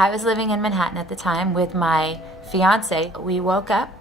I was living in Manhattan at the time with my fiance. We woke up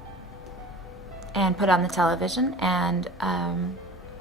and put on the television and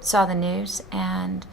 saw the news, and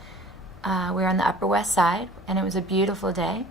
we were on the Upper West Side, and it was a beautiful day.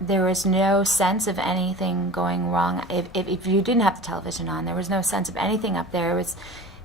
There was no sense of anything going wrong. If you didn't have the television on, there was no sense of anything up there.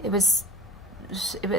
It was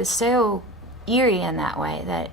so eerie in that way, that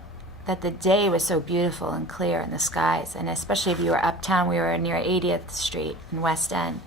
the day was so beautiful and clear in the skies, and especially if you were uptown. We were near 80th Street in West End.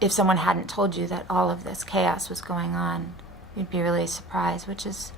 If someone hadn't told you that all of this chaos was going on, you'd be really surprised, which is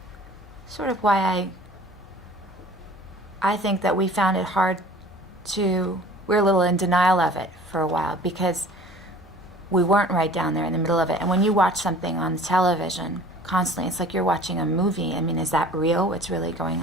sort of why I think that we found it hard we're a little in denial of it for a while, because we weren't right down there in the middle of it. And when you watch something on television constantly, it's like you're watching a movie. I mean, is that real? What's really going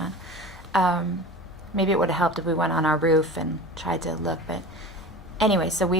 on? Maybe it would have helped if we went on our roof and tried to look. But anyway, so we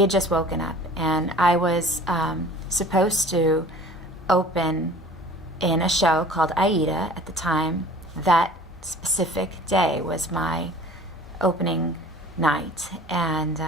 had just woken up, and I was supposed to open in a show called Aida at the time. That specific day was my opening night, and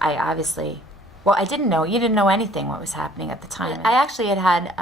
I obviously, I didn't know. You didn't know anything what was happening at the time. I actually had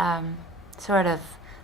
sort of,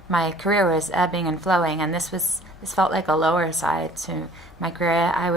my career was ebbing and flowing, and this felt like a lower side to my career. I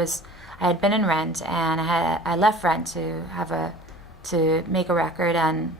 had been in Rent, and I left Rent to make a record, and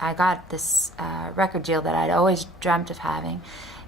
I got this record deal that I'd always dreamt of having.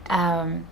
And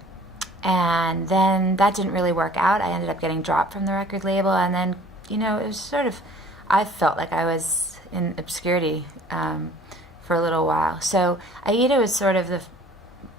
then that didn't really work out. I ended up getting dropped from the record label, and then, it was sort of, I felt like I was in obscurity for a little while. So Aida was sort of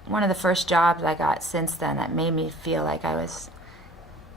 one of the first jobs I got since then that made me feel like I was,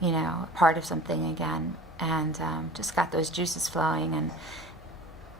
a part of something again, and just got those juices flowing. And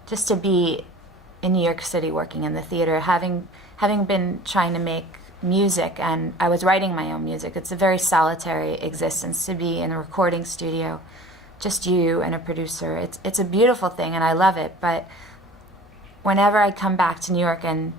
just to be in New York City working in the theater, having been trying to make music, and I was writing my own music. It's a very solitary existence to be in a recording studio, just you and a producer. It's a beautiful thing, and I love it. But whenever I come back to New York and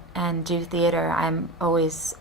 do theater, I always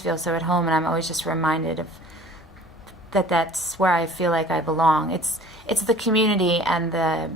feel so at home, and I'm always just reminded of that's where I feel like I belong. It's the community and the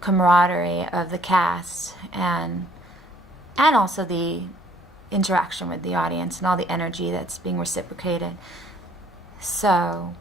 camaraderie of the cast, and also the interaction with the audience and all the energy that's being reciprocated. So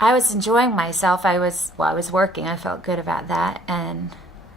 I was enjoying myself. I was working. I felt good about that, and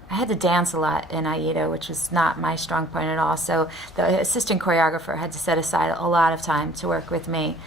I had to dance a lot in Aida, which was not my strong point at all. So the assistant choreographer had to set aside a lot of time to work with me,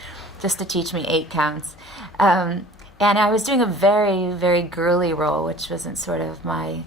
just to teach me 8 counts. And I was doing a very, very girly role, which wasn't sort of my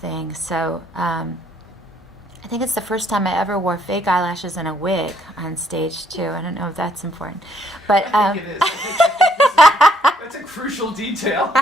thing. So I think it's the first time I ever wore fake eyelashes and a wig on stage too. I don't know if that's important, but I think it is. That's a crucial detail.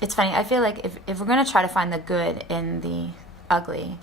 It's funny. I feel like if we're going to try to find the good in the ugly,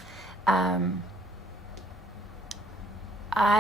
I've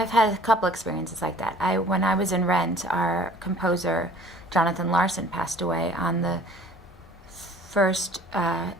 had a couple experiences like that. When I was in Rent, our composer Jonathan Larson passed away on the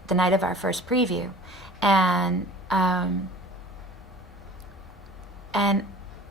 night of our first preview, and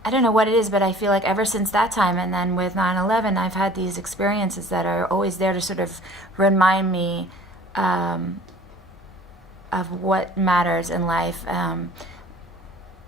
I don't know what it is, but I feel like ever since that time, and then with 9/11, I've had these experiences that are always there to sort of remind me of what matters in life,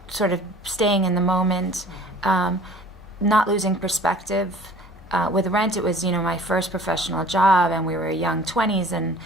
sort of staying in the moment, not losing perspective. With Rent, it was, my first professional job, and we were young 20s, and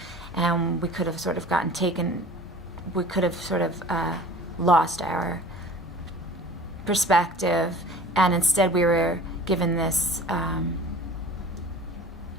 we could have sort of lost our perspective, and instead we were given this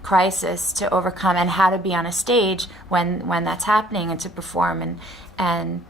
crisis to overcome, and how to be on a stage when that's happening, and to perform, and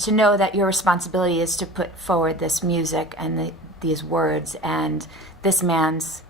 to know that your responsibility is to put forward this music and these words and this man's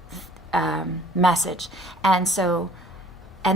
message. And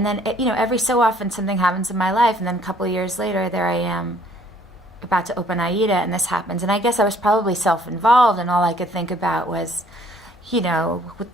then every so often something happens in my life, and then a couple of years later there I am about to open Aida, and this happens. And I guess I was probably self-involved, and all I could think about was, with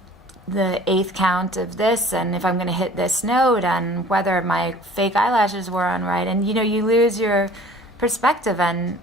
the 8th count of this, and if I'm going to hit this note, and whether my fake eyelashes were on right. And you lose your perspective, and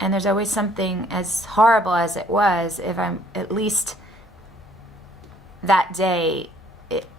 and there's always something, as horrible as it was, if I'm at least that day,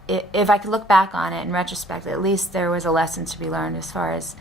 if I could look back on it in retrospect, at least there was a lesson to be learned as far as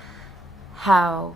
how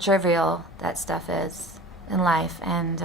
trivial that stuff is in life. And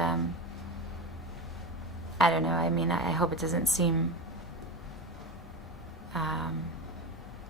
I don't know, I mean, I hope it doesn't seem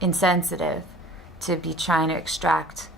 insensitive to be trying to extract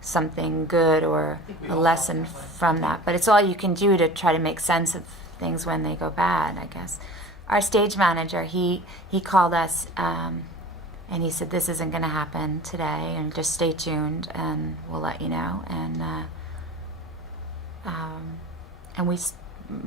something good or a lesson from that. But it's all you can do to try to make sense of things when they go bad, I guess. Our stage manager, he called us and he said, this isn't going to happen today, and just stay tuned and we'll let you know. And my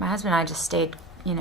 husband and I just stayed, we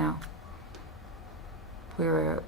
were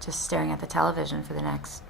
just staring at the television for the next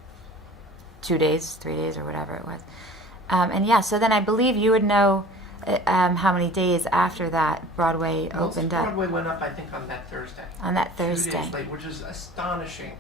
2 days, 3 days, or whatever it was. So then I believe you would know how many days after that Broadway opened up. Broadway went up, I think, on that Thursday. On that Thursday. 2 days late, which is astonishing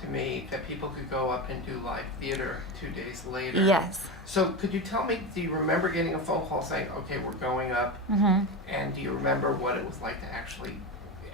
to me that people could go up and do live theater 2 days later. Yes. So could you tell me, do you remember getting a phone call saying, okay, we're going up? Mm-hmm. And do you remember what it was like to actually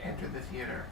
enter the theater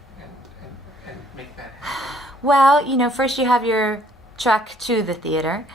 and make that happen? Well, first you have your trek to the theater,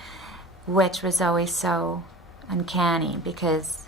which was always so uncanny because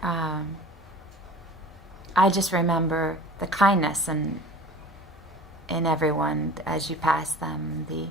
I just remember the kindness in everyone as you pass them, the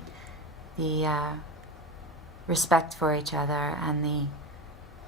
respect for each other, and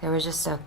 there was just a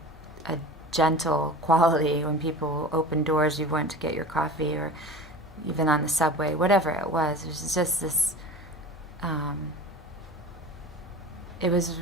gentle quality when people opened doors. You went to get your coffee, or even on the subway, whatever it was just this. It was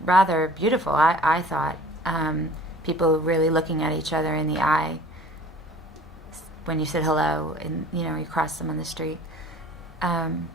rather beautiful, I thought. People really looking at each other in the eye when you said hello and, you crossed them on the street. And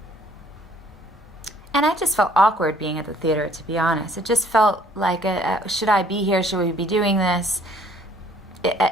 I just felt awkward being at the theater, to be honest. It just felt like, should I be here? Should we be doing this?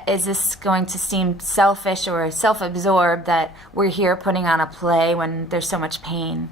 Is this going to seem selfish or self-absorbed that we're here putting on a play when there's so much pain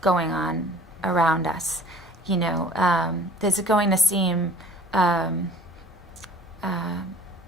going on around us? Is it going to seem,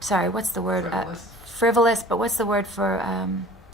sorry, what's the word? Frivolous, but what's the word for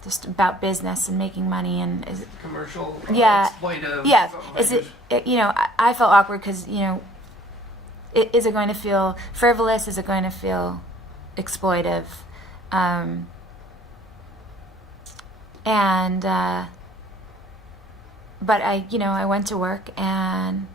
just about business and making money? And is it commercial? Yeah, Exploitive? yeah. Is it? I felt awkward because is it going to feel frivolous? Is it going to feel exploitive? But I went to work, and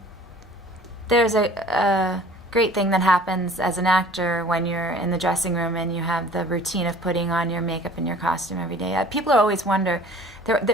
there's a great thing that happens as an actor when you're in the dressing room and you have the routine of putting on your makeup and your costume every day. People always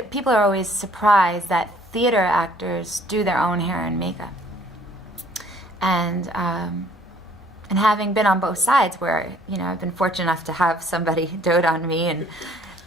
people are always surprised that theater actors do their own hair and makeup. And having been on both sides, where I've been fortunate enough to have somebody dote on me and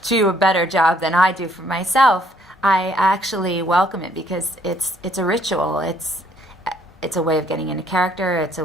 do a better job than I do for myself, I actually welcome it because it's a ritual. It's a way of getting into character. It's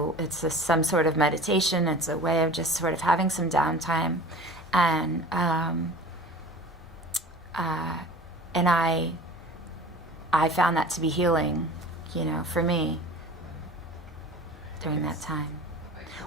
some sort of meditation. It's a way of just sort of having some downtime, and I found that to be healing, for me during that time.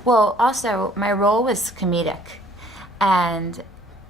Well, also my role was comedic, and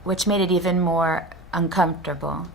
which made it even more uncomfortable,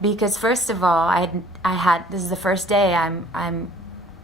because first of all, this is the first day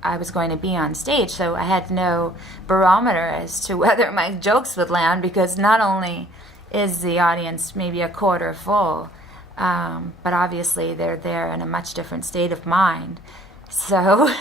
I was going to be on stage, so I had no barometer as to whether my jokes would land, because not only is the audience maybe a quarter full, but obviously they're there in a much different state of mind. So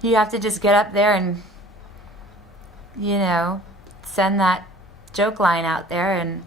you have to just get up there and, send that joke line out there, and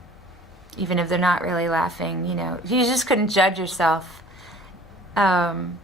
even if they're not really laughing, you just couldn't judge yourself. And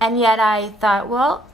yet I thought, well,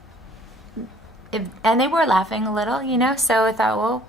and they were laughing a little, so I thought,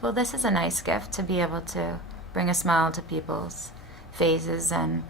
well, this is a nice gift to be able to bring a smile to people's faces. And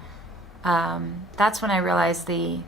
that's when I realized the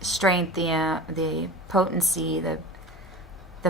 strength, the potency, the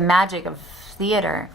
magic of theater.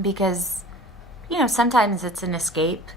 Because, sometimes it's an escape.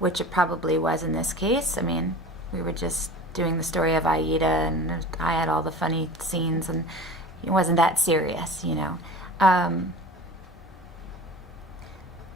which it probably was in this case. I mean, we were just doing the story of Aida, and I had all the funny scenes, and it wasn't that serious, you know.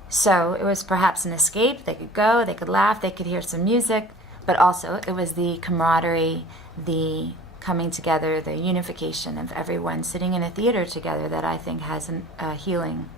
So it was perhaps an escape. They could go, they could laugh, they could hear some music, but also it was the camaraderie, the coming together, the unification of everyone sitting in a theater together that I think has a healing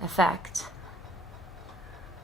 effect.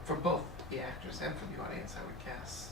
For both the actors and for the audience, I would guess.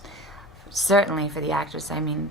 Certainly for the actors. I mean,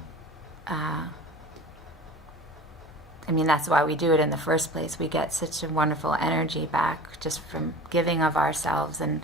that's why we do it in the first place. We get such a wonderful energy back just from giving of ourselves, and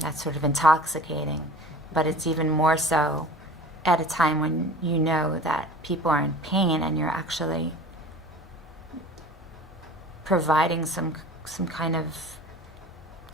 that's sort of intoxicating. But it's even more so at a time when you know that people are in pain, and you're actually providing some kind of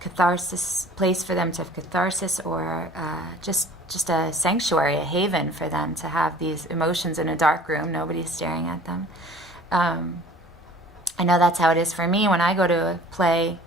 catharsis, place for them to have catharsis, or just a sanctuary, a haven for them to have these emotions in a dark room. Nobody's staring at them. I know that's how it is for me when I go to a play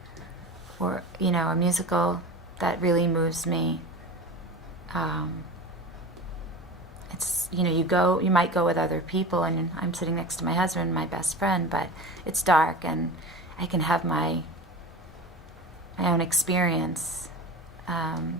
or, you know, a musical that really moves me. It's, you know, you might go with other people, and I'm sitting next to my husband, my best friend, but it's dark, and I can have my own experience,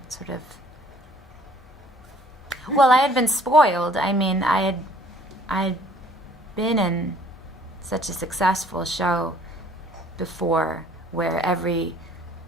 sort of. Well, I had been spoiled. I mean, I had been in such a successful show before, where every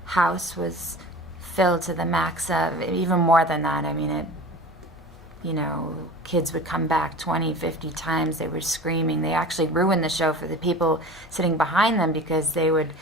house was filled to the max of, even more than that. I mean, it, you know, kids would come back 20, 50 times. They were screaming. They actually ruined the show for the people sitting behind them, because they would,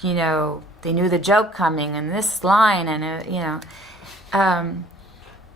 you know, they knew the joke coming and this line, and you know.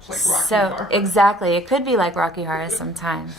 It's like Rocky So Horror. exactly, it could be like Rocky Horror sometimes.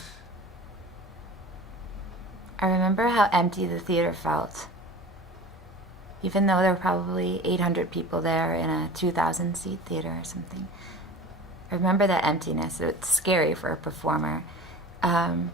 I remember how empty the theater felt, even though there were probably 800 people there in a 2,000-seat theater or something. I remember that emptiness. It's scary for a performer, and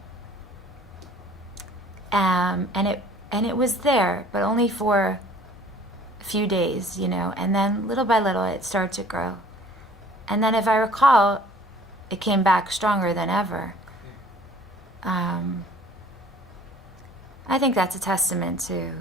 it was there, but only for a few days, you know. And then little by little, it started to grow. And then, if I recall, it came back stronger than ever. I think that's a testament to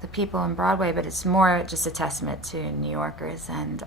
the people in Broadway, but it's more just a testament to New Yorkers and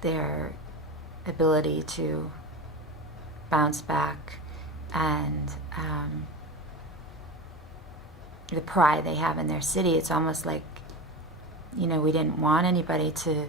their ability to bounce back, and the pride they have in their city. It's almost like, you know, we didn't want anybody to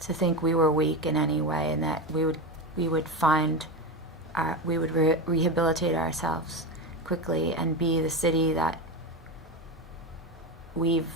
think we were weak in any way, and that we would find we would rehabilitate ourselves quickly and be the city that we've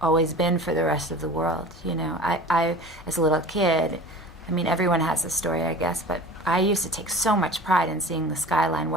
always been for the rest of the world. You know, I as a little kid, I mean, everyone has this story, I guess, but I used to take so much pride in seeing the skyline.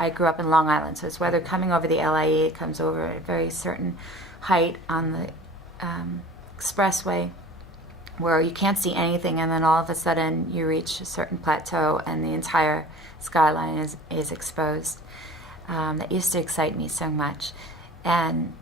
I grew up in Long Island, so it's whether coming over the LIE, it comes over at a very certain height on the expressway, where you can't see anything, and then all of a sudden you reach a certain plateau and the entire skyline is exposed. That used to excite me so much. And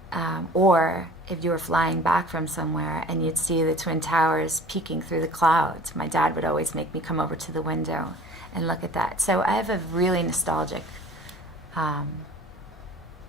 or if you were flying back from somewhere and you'd see the Twin Towers peeking through the clouds, my dad would always make me come over to the window and look at that. So I have a really nostalgic,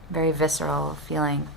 very visceral feeling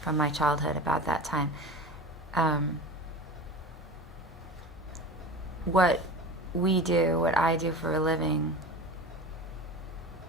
from my childhood about that time. What we do, what I do for a living,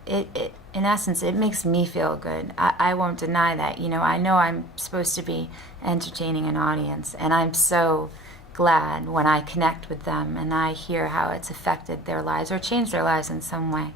it in essence, it makes me feel good. I won't deny that. You know I'm supposed to be entertaining an audience, and I'm so glad when I connect with them and I hear how it's affected their lives or changed their lives in some way.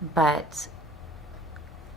But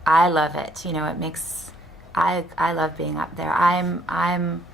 I love it. You know, it makes I love being up there. I'm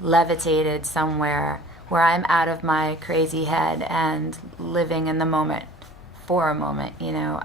levitated somewhere where I'm out of my crazy head and living in the moment for a moment, you know.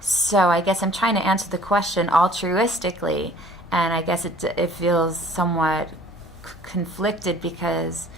So I guess I'm trying to answer the question altruistically, and I guess it feels somewhat conflicted, because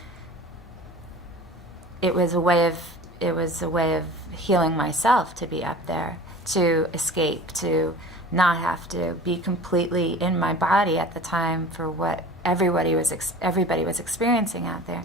it was a way of healing myself to be up there, to escape, to not have to be completely in my body at the time for what everybody was experiencing out there.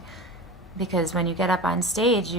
Because when you get up on stage,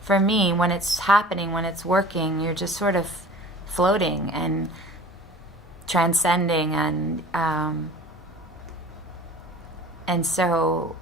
for me, when it's happening, when it's working, you're just sort of floating and transcending, and so,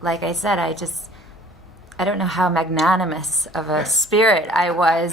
like I said, I don't know how magnanimous of a spirit I was.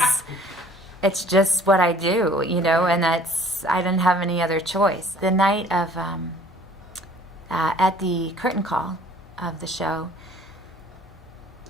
It's just what I do, and I didn't have any other choice. The night of, at the curtain call of the show,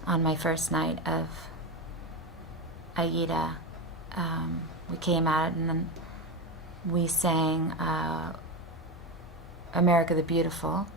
on my first night of Aida, we came out and then we sang America the Beautiful,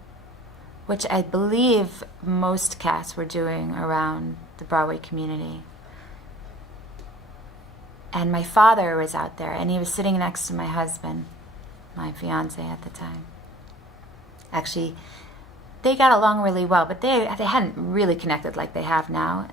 which I believe most casts were doing around the Broadway community. And my father was out there, and he was sitting next to my husband, my fiance at the time. Actually, they got along really well, but they hadn't really connected like they have now.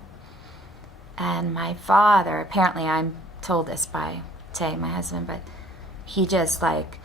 And my father, apparently I'm told this by Tay, my husband, but he just, like,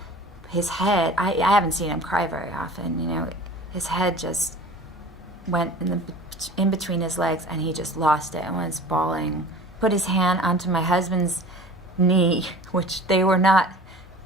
his head, I haven't seen him cry very often, his head just went in between his legs, and he just lost it and was bawling. Put his hand onto my husband's knee, which they were not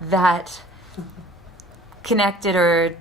that connected or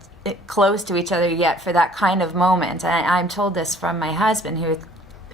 close to each other yet for that kind of moment. And I'm told this from my husband, who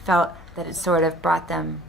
felt that it sort of brought them,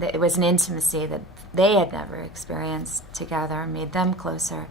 that it was an intimacy that they had never experienced together, made them closer.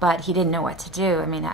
But he didn't know what to do. I mean,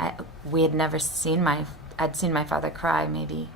we had never I'd seen my father cry maybe,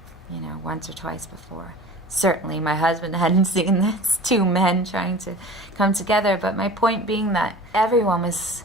once or twice before. Certainly my husband hadn't seen this, two men trying to come together. But my point being that everyone was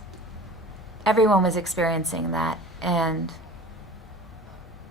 experiencing that. And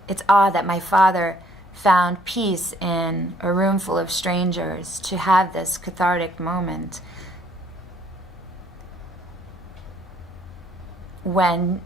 it's odd that my father found peace in a room full of strangers to have this cathartic moment when,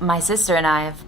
my sister and I have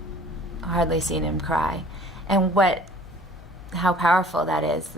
hardly seen him cry. And how powerful that is,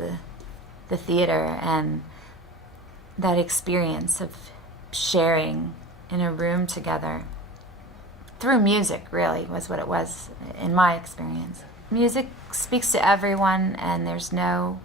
the theater and that experience of sharing in a room together. Through music, really, was what it was in my experience. Music speaks to everyone, and there's no...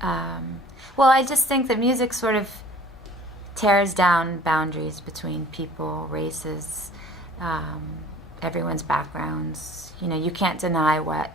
I just think that music sort of tears down boundaries between people, races, everyone's backgrounds. You can't deny what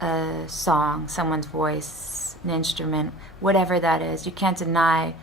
a song, someone's voice, an instrument, whatever that is, you can't deny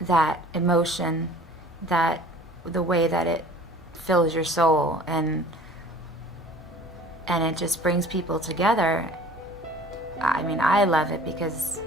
that emotion, that the way that it fills your soul, and it just brings people together. I mean, I love it because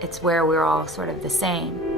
it's where we're all sort of the same.